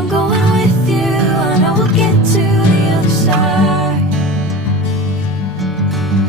I'm going with you, I know we'll get to the other side.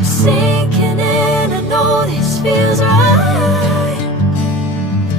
Sinking in, I know this feels right.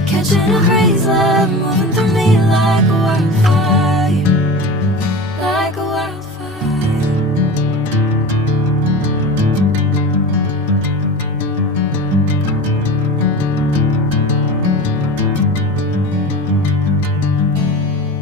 Catching a breeze, love moving through me like a wildfire, like a wildfire.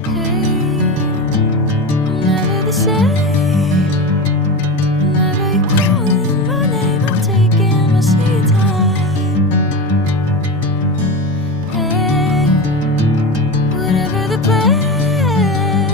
Hey, I'm never the same. Whenever you're calling my name, I'm taking my sweet time. Hey, whatever the plan,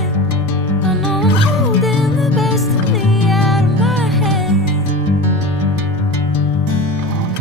I know I'm holding the best of me out of my hand.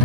I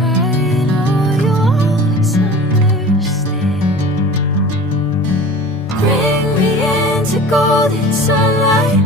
know you always understand. Bring me into golden sunlight.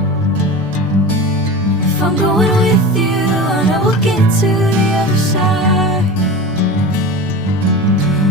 If I'm going with you, I know we'll get to the other side.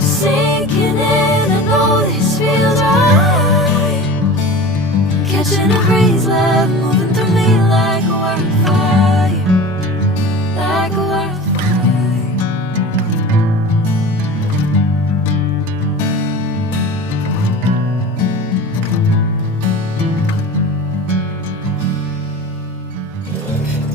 Sinking in, I know this feels right.